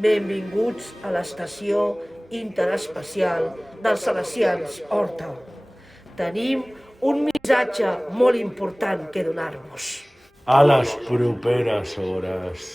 Benvinguts a l'estació interespacial dels Salesians Horta. Tenim un missatge molt important que donar-vos. A les properes hores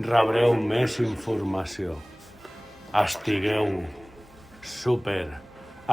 rebreu més informació. Estigueu super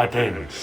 atents.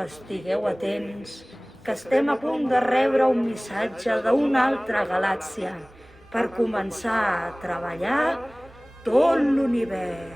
Estigueu atents, que estem a punt de rebre un missatge d'una altra galàxia per començar a treballar tot l'univers.